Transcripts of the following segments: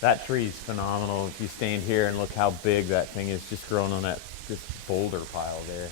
That tree's phenomenal. If you stand here and look how big that thing is just growing on that just boulder pile there.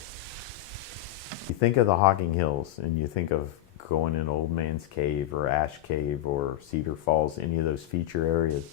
You think of the Hocking Hills and you think of going in Old Man's Cave or Ash Cave or Cedar Falls, any of those feature areas.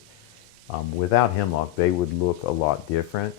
Without hemlock, they would look a lot different.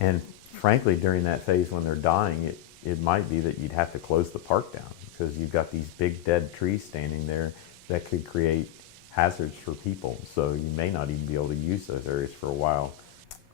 And frankly, during that phase when they're dying, it might be that you'd have to close the park down because you've got these big dead trees standing there that could create hazards for people. So you may not even be able to use those areas for a while.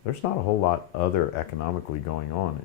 There's not a whole lot other economically going on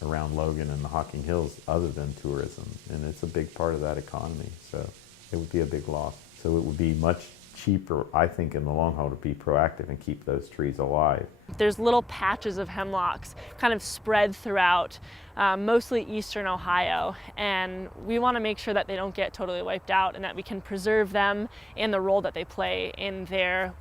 around Logan and the Hocking Hills other than tourism. And it's a big part of that economy. So it would be a big loss. So it would be much cheaper, I think, in the long haul to be proactive and keep those trees alive. There's little patches of hemlocks kind of spread throughout mostly eastern Ohio, and we want to make sure that they don't get totally wiped out and that we can preserve them and the role that they play in their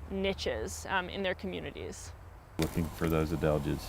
niches, in their communities. Looking for those Adelgids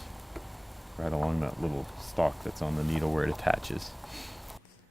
right along that little stalk that's on the needle where it attaches.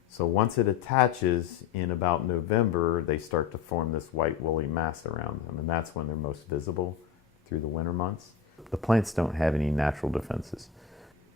So once it attaches in about November, they start to form this white woolly mass around them, and that's when they're most visible through the winter months. The plants don't have any natural defenses.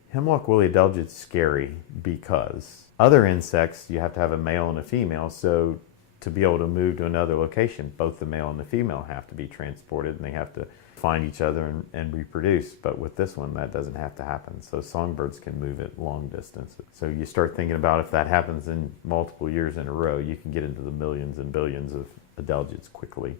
Hemlock woolly Adelgid's scary because other insects, you have to have a male and a female, so to be able to move to another location, both the male and the female have to be transported and they have to find each other and reproduce. But with this one, that doesn't have to happen. So songbirds can move at long distances. So you start thinking about if that happens in multiple years in a row, you can get into the millions and billions of Adelgids quickly.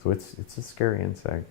So it's a scary insect,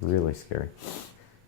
really scary.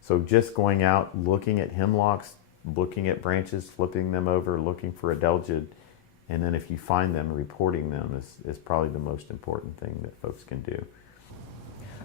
So just going out, looking at hemlocks, looking at branches, flipping them over, looking for Adelgid, and then if you find them, reporting them is probably the most important thing that folks can do.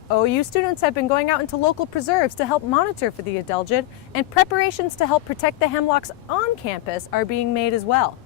OU students have been going out into local preserves to help monitor for the Adelgid, and preparations to help protect the hemlocks on campus are being made as well.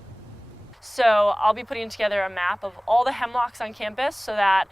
So I'll be putting together a map of all the hemlocks on campus so that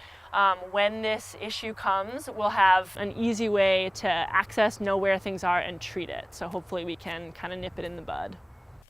when this issue comes, we'll have an easy way to access, know where things are, and treat it. So hopefully we can kind of nip it in the bud.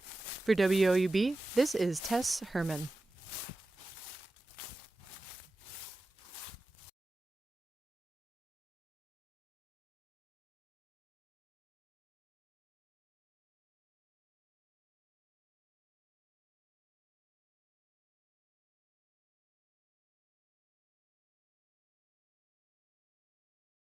For WOUB, this is Tess Herman.